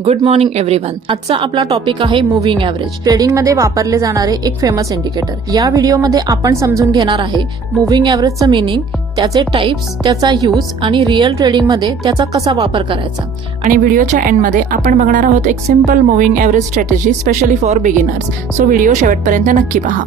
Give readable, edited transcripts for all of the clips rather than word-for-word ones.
Good morning everyone. आजचा आपला topic आहे मुव्हिंग एव्हरेज. ट्रेडिंग मध्ये वापरले जाणारे एक फेमस इंडिकेटर. या व्हिडिओमध्ये आपण समजून घेणार आहे मुव्हिंग एव्हरेजचं मीनिंग, त्याचे टाइप्स, त्याचा यूज आणि रिअल ट्रेडिंग मध्ये त्याचा कसा वापर करायचा. आणि व्हिडिओच्या एंड मध्ये आपण बघणार आहोत एक simple moving average strategy specially for beginners. So video शेवटपर्यंत नक्की पहा.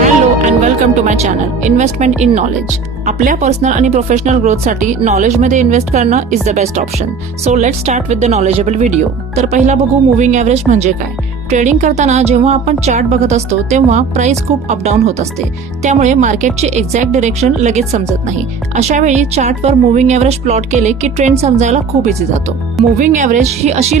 Hello and welcome to my channel investment in knowledge. आपल्या पर्सनल आणि प्रोफेशनल ग्रोथसाठी नॉलेजमध्ये इन्व्हेस्ट करणं is the best option. So let's start with the knowledgeable video. तर पहिला बघू मुव्हिंग एव्हरेज म्हणजे काय. ट्रेडिंग करताना जेव्हा आपण चार्ट बघत असतो तेव्हा प्राइस खूप अपडाऊन होत असते, त्यामुळे मार्केटची एक्झॅक्ट डिरेक्शन लगेच समजत नाही. अशा वेळी चार्टवर मुव्हिंग एव्हरेज प्लॉट केले की ट्रेंड समजायला खूप इझी जातो. मुव्हिंग एव्हरेज ही अशी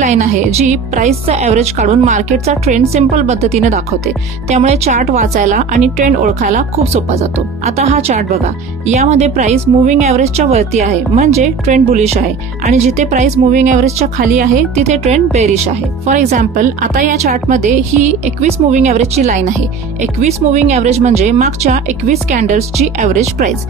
लाईन आहे जी प्राइसचा एव्हरेज काढून मार्केटचा ट्रेंड सिंपल पद्धतीने दाखवते, त्यामुळे चार्ट वाचायला आणि ट्रेंड ओळखायला खूप सोपा जातो. आता हा चार्ट बघा, यामध्ये प्राइस मुव्हिंग एव्हरेजच्या वरती आहे म्हणजे ट्रेंड बुलिश आहे, आणि जिथे प्राइस मुव्हिंग एव्हरेजच्या खाली आहे तिथे ट्रेंड बेरिश आहे. फॉर एक्झाम्पल, आता या चार्ट मध्ये ही 21 मुव्हिंग एव्हरेजची लाईन आहे. 21 मुव्हिंग एव्हरेज म्हणजे मागच्या 21 कॅन्डल्सची एव्हरेज प्राइस.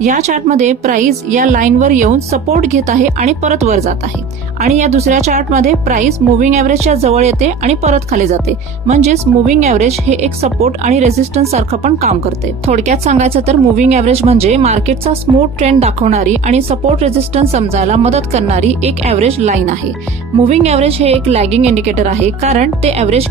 या चार्ट मध्ये प्राइस या लाईनवर येऊन सपोर्ट घेत आहे आणि परत वर जात आहे, आणि या दुसऱ्या चार्ट मध्ये प्राइस मुव्हिंग एव्हरेजच्या जवळ येते आणि परत खाली जाते. म्हणजेच मुव्हिंग एव्हरेज हे एक सपोर्ट आणि रेझिस्टन्स सारखं पण काम करते. थोडक्यात सांगायचं तर मुव्हिंग एव्हरेज म्हणजे मार्केटचा स्मूथ ट्रेंड दाखवणारी आणि सपोर्ट रेझिस्टन्स समजायला मदत करणारी एक एव्हरेज लाईन आहे. मुव्हिंग एव्हरेज हे एक लॅगिंग इंडिकेटर आहे, कारण ते एव्हरेज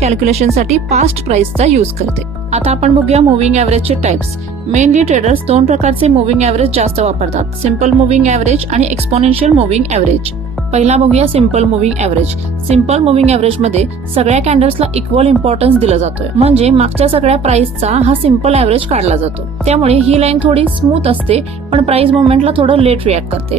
कॅल्क्युलेशनसाठी पास्ट प्राइसचा यूज करते. आता आपण बघूया मुव्हिंग एव्हरेजचे टाइप्स. मेनली ट्रेडर्स दोन प्रकारचे मुव्हिंग एव्हरेज जास्त वापरतात, सिंपल मुव्हिंग एव्हरेज आणि एक्सपोनेन्शियल मुव्हिंग एव्हरेज. पहिला बघूया simple moving average. Simple moving average मध्ये सगळ्या कॅन्डल्सला इक्वल इम्पॉर्टन्स दिला जातोय, म्हणजे मागच्या सगळ्या प्राइसचा हा सिंपल एव्हरेज काढला जातो. त्यामुळे ही लाईन थोडी स्मूथ असते, पण प्राइस मुवमेंटला थोडं लेट रिॲक्ट करते.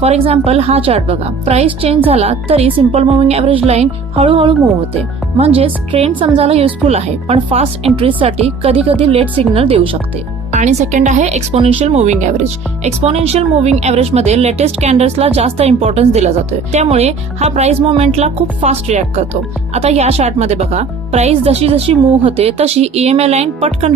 फॉर एक्झाम्पल, हा चार्ट बघा, प्राइस चेंज झाला तरी सिंपल मुव्हिंग एव्हरेज लाईन हळूहळू मूव्ह होते. म्हणजेच ट्रेंड समजायला युजफुल आहे, पण फास्ट एंट्रीजसाठी कधी कधी लेट सिग्नल देऊ शकते. आणि सेकंड आहे exponential moving average. Exponential moving average मध्ये लेटेस्ट कॅन्डल्सला जास्त इम्पॉर्टन्स दिला जातोय, त्यामुळे हा प्राइस मुवमेंटला खूप फास्ट रिॲक्ट करतो. आता या चार्ट मध्ये बघा, प्राइस जशी जशी मूव्ह होते तशी ईएमए लाईन पटकन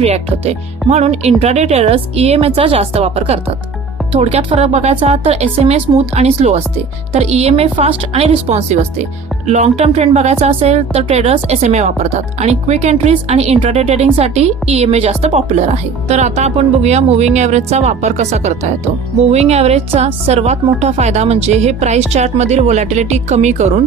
रिॲक्ट होते, म्हणून इंट्राडे ट्रेडर्स ईएमएचा जास्त वापर करतात. थोडक्यात फरक बघायचा तर एसएमए स्मूथ आणि स्लो असते, तर ईएमए फास्ट आणि रिस्पॉन्सिव्ह असते. लॉंग टर्म ट्रेंड बघायचा असेल तर ट्रेडर्स एसएमए वापरतात, आणि क्विक एंट्रीज आणि इंट्राडे ट्रेडिंग साठी ईएमए जास्त पॉप्युलर आहे. तर आता आपण बघूया मुव्हिंग एव्हरेजचा वापर कसा करता येतो. मुव्हिंग एव्हरेजचा सर्वात मोठा फायदा म्हणजे हे प्राइस चार्ट मधील व्होलॅटिलिटी कमी करून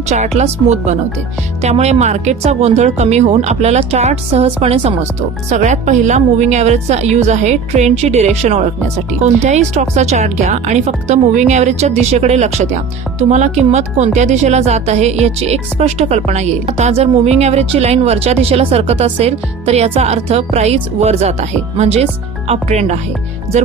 चार्टला स्मूथ बनवते, त्यामुळे मार्केटचा गोंधळ कमी होऊन आपल्याला चार्ट सहजपणे समजतो. सगळ्यात पहिला मुव्हिंग एव्हरेजचा यूज आहे ट्रेंडची डिरेक्शन ओळखण्यासाठी. कोणत्याही स्टॉकचा चार्ट घ्या आणि फक्त मुव्हिंग एव्हरेजच्या दिशेकडे लक्ष द्या, तुम्हाला किंमत कोणत्या दिशेला जात आहे याची एक स्पष्ट कल्पना येईल. आता जर मुव्हिंग एव्हरेजची लाईन वरच्या दिशेला सरकत असेल तर याचा अर्थ प्राइस वर जात आहे, म्हणजेच अप ट्रेंड आहे. जर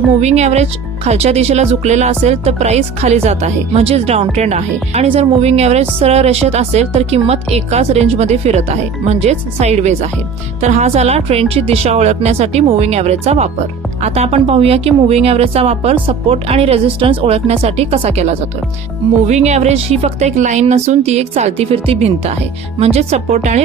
मुव्हिंग एव्हरेज खालच्या दिशेला झुकलेला असेल तर प्राइस खाली जात आहे, म्हणजेच डाऊन ट्रेंड आहे. आणि जर मुव्हिंग एव्हरेज सरळ रेषेत असेल तर किंमत एकाच रेंजमध्ये फिरत आहे, म्हणजेच साइडवेज आहे. तर हा झाला ट्रेंडची दिशा ओळखण्यासाठी मुव्हिंग एव्हरेजचा वापर. आता आपण पाहूया की मुव्हिंग एव्हरेजचा वापर सपोर्ट आणि रेझिस्टन्स ओळखण्यासाठी कसा केला जातोय. मुव्हिंग एव्हरेज ही फक्त एक लाईन नसून ती एक चालती फिरती भिंत आहे, म्हणजे सपोर्ट आणि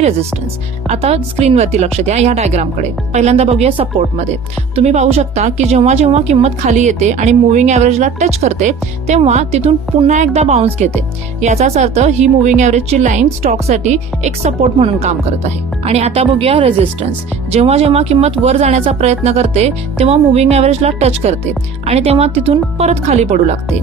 रेझिस्टन्स. आता स्क्रीनवरती लक्ष द्या या डायग्रामकडे. पहिल्यांदा बघूया सपोर्ट मध्ये. तुम्ही पाहू शकता की जेव्हा जेव्हा किंमत खाली येते आणि मुव्हिंग एव्हरेजला टच करते तेव्हा तिथून पुन्हा एकदा बाउन्स घेते. याचाच अर्थ ही मुव्हिंग एव्हरेजची लाईन स्टॉकसाठी एक सपोर्ट म्हणून काम करत आहे. आणि आता बघूया रेझिस्टन्स. जेव्हा जेव्हा किंमत वर जाण्याचा प्रयत्न करते तेव्हा मुव्हिंग एव्हरेजला टच करते आणि तेव्हा तिथून परत खाली पडू लागते,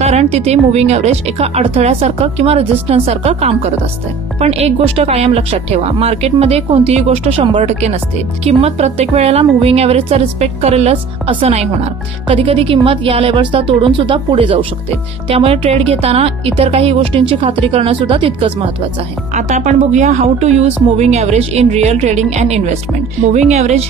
कारण तिथे मुव्हिंग एव्हरेज एका अडथळ्यासारखं किंवा रेझिस्टन्स सारखं काम करत असते. पण एक गोष्ट कायम लक्षात ठेवा, मार्केटमध्ये कोणतीही गोष्ट 100% नसते. किंमत प्रत्येक वेळेला मुव्हिंग एव्हरेजचा रिस्पेक्ट करेलच असं नाही होणार. कधी कधी किंमत या लेवल्सला तोडून सुद्धा पुढे जाऊ शकते, त्यामुळे ट्रेड घेताना इतर काही गोष्टींची खात्री करणं सुद्धा तितकंच महत्वाचं आहे. आता आपण बघूया how to use moving average in real trading and investment. Moving average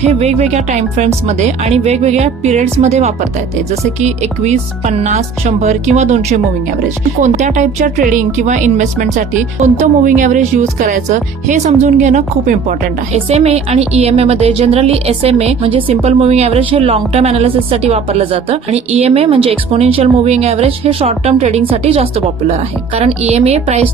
हे वेगवेगळ्या टाइम फ्रेम्स मध्ये आणि वेगवेगळ्या पिरियड्स मध्ये वापरता येते, जसे की 21, 50, 100 किंवा 200 मुव्हिंग एव्हरेज. कोणत्या टाइपच्या ट्रेडिंग किंवा इन्व्हेस्टमेंटसाठी कोणतं मुव्हिंग एव्हरेज यूज करायचं हे समजून घेणं खूप इम्पॉर्टंट आहे. एसएमए आणि ईएमए मध्ये जनरली एसएमए म्हणजे सिंपल मुव्हिंग एव्हरेज हे लॉंग टर्म अनालिसिस साठी साठी वापरलं जातं आणि ईएमए म्हणजे एक्सपोनेन्शियल मुव्हिंग एव्हरेज हे शॉर्ट टर्म ट्रेडिंग साठी जास्त पॉप्युलर आहे, कारण ईएमए प्राइस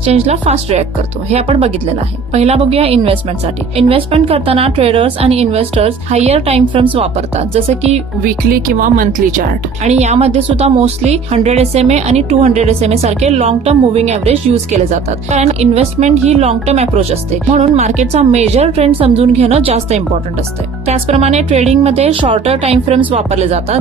चेंजला फास्ट रिॲक्ट करतो, हे आपण बघितलेलं आहे. पहिला बघूया इन्व्हेस्टमेंटसाठी. इन्व्हेस्टमेंट करताना ट्रेडर्स आणि इन्व्हेस्टर्स हायर टाइम फ्रेम्स वापरतात, जसे की वीकली किंवा मंथली चार्ट, आणि यामध्ये सुद्धा मोस्टली 100 SMA आणि 200 SMA सारखे long term moving average use केले जातात, कारण इन्व्हेस्टमेंट ही लॉंग टर्म अप्रोच असते, म्हणून मार्केटचा मेजर ट्रेंड समजून घेणं जास्त इम्पॉर्टंट असते. त्याचप्रमाणे ट्रेडिंग मध्ये शॉर्टर टाइम फ्रेम्स वापरले जातात,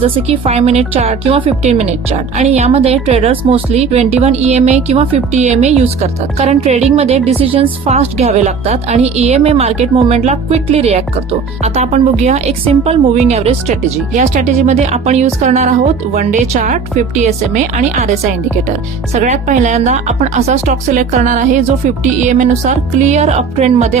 जसे की 5 मिनिट चार्ट किंवा 15 मिनिट चार्ट, आणि यामध्ये ट्रेडर्स मोस्टली 21 EMA किंवा 50 EMA यूज करतात, कारण ट्रेडिंग मध्ये डिसिजन्स फास्ट घ्यावे लागतात आणि EMA मार्केट मुवमेंटला क्विकली रिॲक्ट करतो. आता आपण बघूया एक सिंपल मुव्हिंग एव्हरेज स्ट्रॅटेजी. या स्ट्रॅटेजीमध्ये आपण यूज करणार आहोत 1 डे चार्ट, 50 SMA आणि RSI इंडिकेटर. सगळ्यात पहिल्यांदा आपण असा स्टॉक सिलेक्ट करणार आहे जो 50 EMA नुसार क्लिअर अप ट्रेंड मध्ये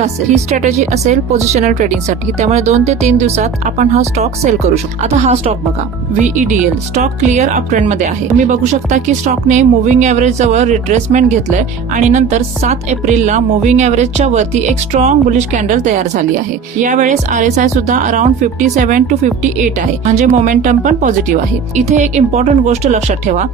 असेल. ही स्ट्रॅटेजी असेल पोझिशनल ट्रेडिंग साठी, त्यामुळे 2 ते 3 दिवसात आपण हा स्टॉक सेल करू शकतो. आता हा स्टॉक बघा, VEDL stock clear up trend मध्ये आहे. तुम्ही बघू शकता की स्टॉकने मुव्हिंग एव्हरेज जवळ रिट्रेसमेंट घेतलंय आणि नंतर 7 एप्रिलला मुव्हिंग एव्हरेजच्या वरती एक स्ट्रॉंग बुलिश कॅन्डल तयार झाली आहे. यावेळेस RSI सुद्धा अराउंड 57 to 58 आहे, म्हणजे मोमेंटम पण पॉझिटिव्ह आहे. इथे एक इम्पॉर्टंट गोष्ट लक्षात ठेवा,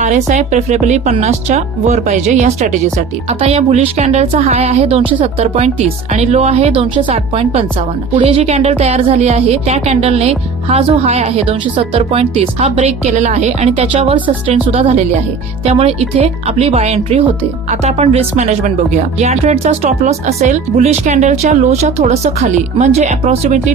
RSI प्रेफरेबली 50च्या वर पाहिजे या स्ट्रॅटेजीसाठी. आता या बुलिश कॅन्डलचा हाय आहे 270.30 आणि लो आहे 260.55. पुढे जी कॅन्डल तयार झाली आहे त्या कॅन्डलने हा जो हाय आहे 270.30 हा ब्रेक केलेला आहे आणि त्याच्यावर सस्टेन सुद्धा झालेली आहे, त्यामुळे इथे आपली बाय एंट्री होते. आता आपण रिस्क मॅनेजमेंट बघूया. या ट्रेडचा स्टॉप लॉस असेल बुलिश कॅन्डलच्या लोच्या थोडंसं खाली, म्हणजे अप्रॉक्सिमेटली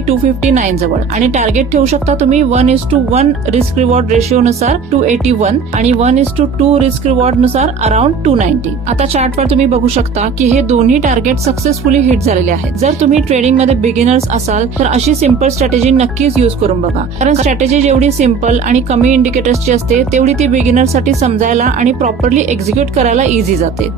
259 जवळ, आणि टार्गेट ठेवू शकता तुम्ही 1:1 रिस्क रिवॉर्ड रेशिओ नुसार 281 आणि 1:2 रिस्क रिवॉर्ड नुसार अराउंड 290. आता चार्टवर तुम्ही बघू शकता की हे दोन्ही टार्गेट सक्सेसफुली हिट झालेले आहेत. जर तुम्ही ट्रेडिंग मध्ये बिगिनर्स असाल तर अशी सिंपल स्ट्रॅटेजी नक्कीच यूज करून बघा, कारण स्ट्रॅटेजी जेवढी सिंपल आणि कमी इंडिकेटर्सची असते तेवढी ती बिगिनर साठी समजायला आणि प्रॉपरली एक्झिक्यूट करायला इझी जाते.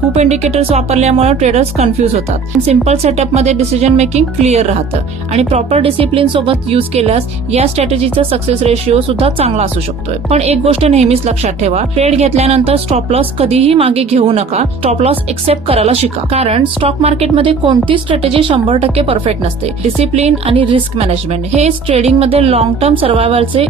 खूप इंडिकेटर्स वापरल्यामुळे ट्रेडर्स कन्फ्युज होतात. सिंपल सेटअप मध्ये डिसिजन मेकिंग क्लिअर राहतं आणि प्रॉपर डिसिप्लिन सोबत यूज केल्यास या स्ट्रॅटेजीचा सक्सेस रेशिओ सुद्धा चांगला असू शकतोय. पण एक गोष्ट नेहमीच लक्षात ठेवा, ट्रेड घेतल्यानंतर स्टॉप लॉस कधीही मागे घेऊ नका. स्टॉप लॉस एक्सेप्ट करायला शिका, कारण स्टॉक मार्केटमध्ये कोणती स्ट्रॅटेजी 100% परफेक्ट नसते. डिसिप्लिन आणि रिस्क मॅनेजमेंट हे ट्रेडिंग मध्ये लॉंग टर्म सर्व्हायव्हलचे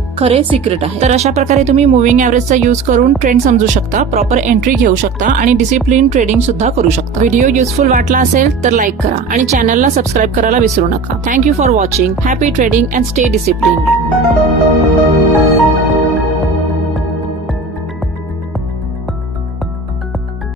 खरे सिक्रेट आहे. तर अशा प्रकारे तुम्ही मुव्हिंग एव्हरेजचा यूज करून ट्रेंड समजू शकता, प्रॉपर एंट्री घेऊ शकता आणि डिसिप्लिन ट्रेडिंग सुद्धा करू शकता. व्हिडिओ युजफुल वाटला असेल तर लाईक करा आणि चॅनलला सबस्क्राईब करायला विसरू नका. Thank you for watching. Happy trading and stay discipline.